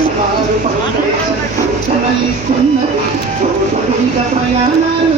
MR foundation సూచనలిస్తున్నది. Road ప్రయాణాలు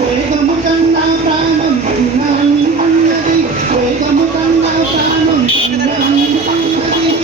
వేగము కన్నా ప్రాణం ఉన్నది. వేగము కన్నా ప్రాణం ఉన్నది.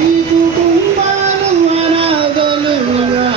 ఈ కుటుంబాలు అనాథలుగా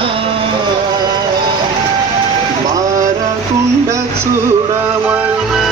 మారకుండా చూడమన్నది.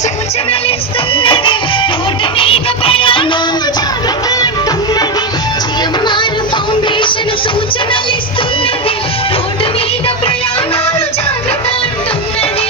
సూచనలిస్తున్నది. రోడ్డు మీద ప్రయాణాలు జాగ్రత్త అంటున్నది. GMR foundation సూచనలిస్తున్నది. రోడ్డు మీద ప్రయాణాలు జాగ్రత్త అంటున్నది.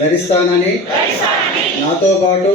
ధరిస్తానని నాతో పాటు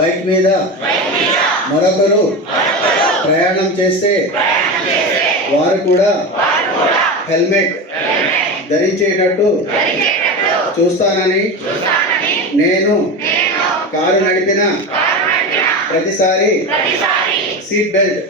బైక్ మీద మరొకరు ప్రయాణం చేస్తే వారు కూడా హెల్మెట్ ధరించేటట్టు చూస్తానని, నేను కారు నడిపిన ప్రతిసారి సీట్ బెల్ట్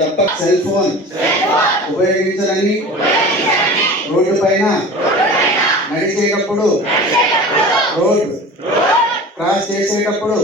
తప్పక సెల్ ఫోన్ ఉపయోగించాలని, రోడ్డు పైన నడిచేటప్పుడు, రోడ్ క్రాస్ చేసేటప్పుడు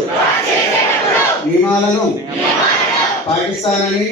నియమాలను పాటిస్తానని,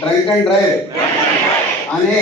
డ్రంక్ అండ్ డ్రైవ్ అనే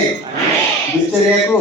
దుశ్చర్యకు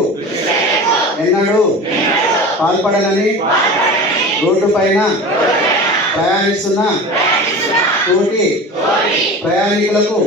ఎన్నడూ పాల్పడనని, రోడ్డు పైన ప్రయాణిస్తున్న తోటి ప్రయాణికులకు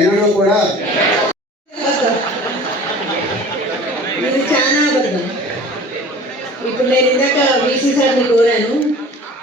ఎన్నడూ కూడా ఇది చాలా అబద్ధం. ఇప్పుడు నేను ఇందాక వీసీ సార్ని కోరాను.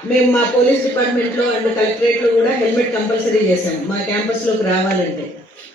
మేము మా పోలీస్ డిపార్ట్మెంట్లో అండ్ కలెక్టరేట్లో కూడా హెల్మెట్ కంపల్సరీ చేసాం మా క్యాంపస్లోకి రావాలంటే.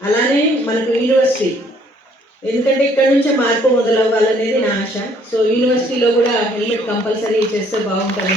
అలానే మనకు యూనివర్సిటీ, ఎందుకంటే ఇక్కడ నుంచే మార్పు మొదలవ్వాలనేది నా ఆశ. సో యూనివర్సిటీలో కూడా హెల్మెట్ కంపల్సరీ చేస్తే బాగుంటుంది.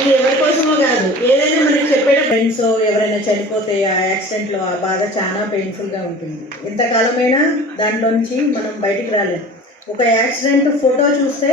ఇది ఎవరి కోసమో కాదు, ఏదైనా మనకి చెప్పేట ఫ్రెండ్స్ ఎవరైనా చనిపోతే ఆ యాక్సిడెంట్లో ఆ బాధ చాలా పెయిన్ఫుల్గా ఉంటుంది. ఎంతకాలమైనా దాంట్లో నుంచి మనం బయటికి రాలేము. ఒక యాక్సిడెంట్ ఫోటో చూస్తే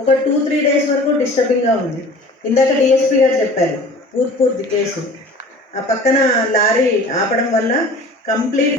ఒక 2-3 డేస్ వరకు డిస్టర్బింగ్గా ఉంది. ఇందాక డిఎస్పీ గారు చెప్పారు పూర్తి కేసు. ఆ పక్కన లారీ ఆపడం వల్ల కంప్లీట్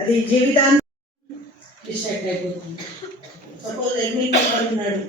అది జీవితాన్ని డిస్ట్రాక్ట్ అయిపోతుంది. సపోజ్ ఎడ్మిట్ మెంబర్ ఉన్నాడు,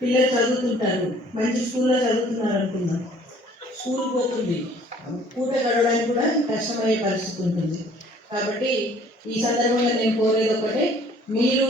పిల్లలు చదువుతుంటారు, మంచి స్కూల్లో చదువుతున్నారు అనుకుందాం, స్కూల్ పోతుంది, పూట గడవడానికి కూడా కష్టమయ్యే పరిస్థితి ఉంటుంది. కాబట్టి ఈ సందర్భంగా నేను కోరేది ఒకటే, మీరు